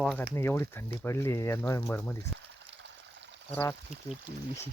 वागत नाही, एवढी थंडी पडली या नोव्हेंबरमध्ये. रात किती होती.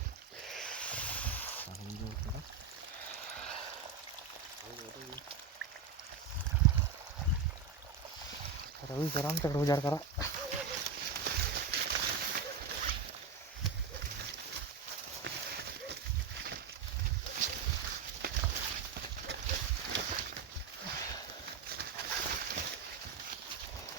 रवी सर आमच्याकडे विचार करा.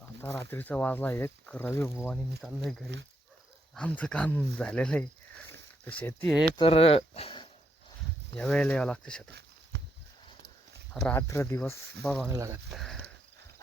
आता रात्रीचा वाजला एक. रवी भाऊ आणि मी चाललोय घरी. आमचं काम झालेलं आहे. तर शेती आहे, तर या वेळेला यावं लागतं शेतात. रात्र दिवस बघावं नाही लागत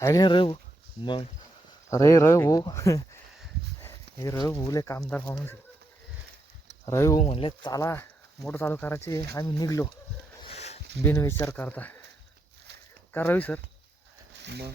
आहे की रवी भाऊ. मग अरे रवी भाऊ हे रवी भाऊले कामदार माणूस आहे. रवी भाऊ म्हणले चाला मोटर चालू करायची, आम्ही निघलो बिनविचार करता. का रवी सर? मग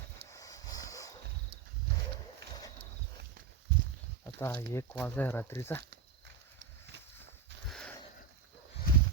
आता 1 वाजला रात्रीचा.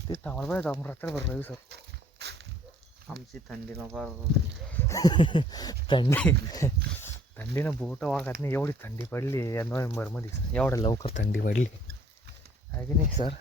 ते थांबायला पाहिजे आपण रात्रभर रवी सर. आमची थंडी नका थंडीनं बोट वागत नाही, एवढी थंडी पडली या नोव्हेंबरमध्ये. एवढ्या लवकर थंडी पडली आहे की नाही सर?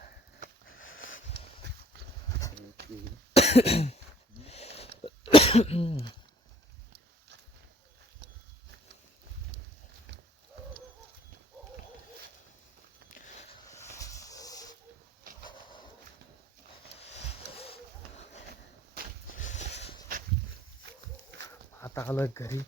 आता आलं घरी.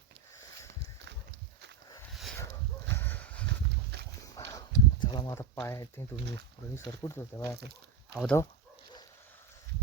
चला मग आता पाय आहेत ते तुम्ही रवी सर कुठं होते बाय आपण हवदा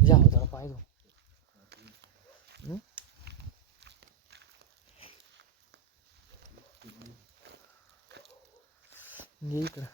या हवदाला पाय दो. ये इकडं.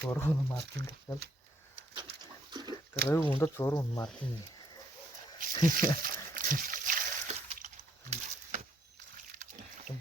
चोर होऊन मारतील का? तर रवी म्हणतो चोर होऊन मारतील.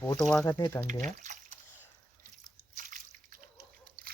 बोट वागत नाही थंडी.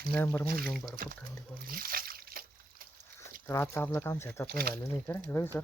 नोव्हेंबरमध्ये घेऊन भरपूर थंडी पडली. तर आता आपलं काम शेतात नाही झालं नाही का रवी सर?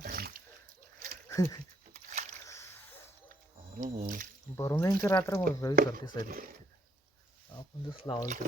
भरून जाईन तर रात्र मग रवी सर. ते सरी आपण जसं लावलं तर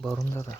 भरून जाता.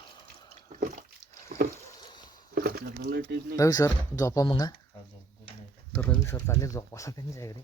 रवी सर झोपा मग. तर रवी सर चालले झोपायला त्यांच्या घरी.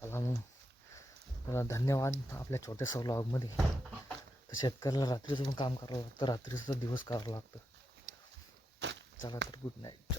त्याला मग त्याला धन्यवाद आपल्या छोट्याशा व्लॉगमध्ये. तर शेतकऱ्याला रात्रीचं पण काम करावं लागतं, रात्रीचं दिवस करावं लागतं. चला तर गुड नाईट.